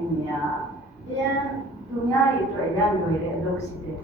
애미야. 그냥 동양이 또 애양 요일에 록시대.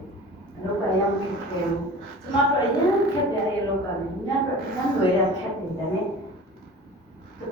로가 양 캡해요. 저마도 애양 캡해 로가는 그냥 또 애양 요일에 캡된다네.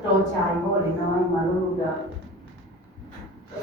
또 자이 뭐리 나와이 말로가.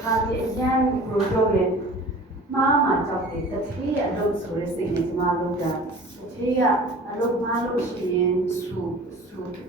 다시 애양 그룹에 마마 잡대. 대체가 록 소리 쓰는 저마로가. 대체가 록 말로 시는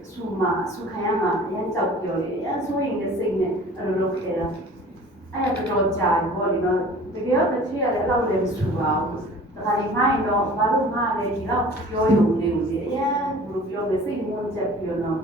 수마 수카야마 애양 잡기요리. 애양 소리는 쓰는 록 해라.အဲ့တော့ကြာဘောလေတော့တကယ်တော့တစ်ချိန်ရတယ်အဲ့လိုလည်းမဆူပါဘူး။ဒါကြိုင်မိုင်းတော့ဘာလို့မှလည်းဒီတော့ပြောရုံလေးကိုလေအရင်ဘယ်လိုပြောလဲစိတ်ဝင်ချက်ပြောတော့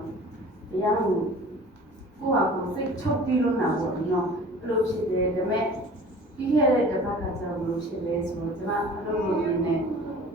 တရားကိုကိုယ့်ဟာကိုယ်စိတ်ချုပ်ပြီးလို့နာပေါ့နော်။ဘယ်လိုဖြစ်လဲဒါပေမဲ့ပြီးခဲ့တဲ့တစ်ပတ်ကကျတော့ဘယ်လိုဖြစ်လဲဆိုတော့ကျွန်မအလုပ်လုပ်နေတယ်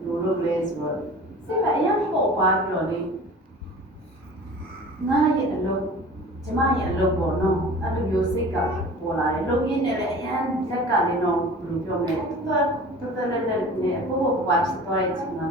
လို့လဲဆိုတော့စိတ်ကအရင်ပေါ်သွားပြီးတော့လေငါရဲ့အလုပ်ကျမရဲ့အလုပ်ပေါ့နော်အဲ့လိုမျိုးစိတ်ကပေါ်လာတယ်လုပ်ရင်းနဲ့လည်းအရင်လက်ကလည်းတော့ဘယ်လိုပြောမလဲတော်တော်လည်းနဲ့ပို့ပွားဖြစ်သွားတဲ့အချိန်မှာ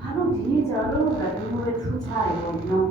ဘာလို့ဒီနေ့ကျတော့ကဒီလိုထူးခြားတယ်ပေါ့နော်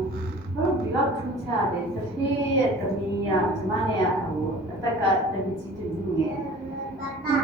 ဘာလို့ဒီလောက်ထူးခြားတယ်တစ်ဖေးရဲ့သမီးကကျမနဲ့ဟိုအသက်ကတမီကြီးတူငယ်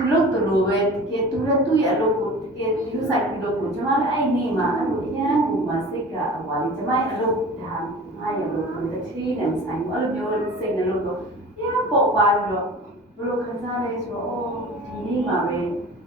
လို့တူလို့ပဲတကယ်သူလည်းသူ့ရဲ့အလုပ်ကိုတကယ်ယူဆိုင်ပြီးလို့ကိုကျမလည်းအဲ့နေ့မှာအဲ့လိုအရင်ကမှစိတ်ကဟိုလေကျမရဲ့အလုပ်ဒါအားရလို့ဒီတစ်ဖေးနဲ့ဆိုင်အဲ့လိုမျိုးလည်းစိတ်နဲ့လို့တော့ရပေါ်ပါတော့ဘယ်လိုခံစားလဲဆိုတော့ဒီနေ့မှာပဲ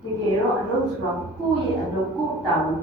တကယ်တော့အလုပ်ဆိုတော့ကိုယ့်ရဲ့အလုပ်ကိုတာဝန်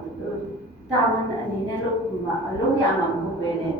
အနေနဲ့လုပ်ပြီးမှအလုပ်ရမှာမဟုတ်ပဲနဲ့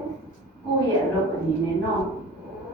ကိုယ့်ရဲ့အလုပ်အနေနဲ့တော့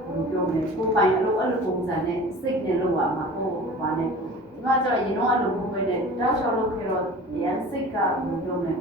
ဘယ်လိုပြောမလဲကိုယ်ပိုင်အလုပ်အဲ့လိုပုံစံနဲ့စိတ်နဲ့လုပ်ရမှာပေါ့ဘာနဲ့ဒီမှာကျတော့ရင်တော့အလုပ်မဟုတ်ပဲနဲ့တောက်လျှောက်လုပ်ခဲ့တော့ရန်စိတ်ကဘယ်လိုပြောမလဲ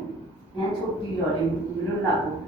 ရန်ချုပ်ပြီးတော့လေမလွတ်လပ်ဘူး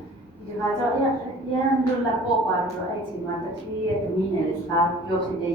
ဒီကကျတော့ရန်လွတ်လပ်ပေါ့ပါတော့အဲ့ဒီမှာတစ်ခေတ်ရဲ့သမီးနဲ့စကားပြောဖြစ်တယ်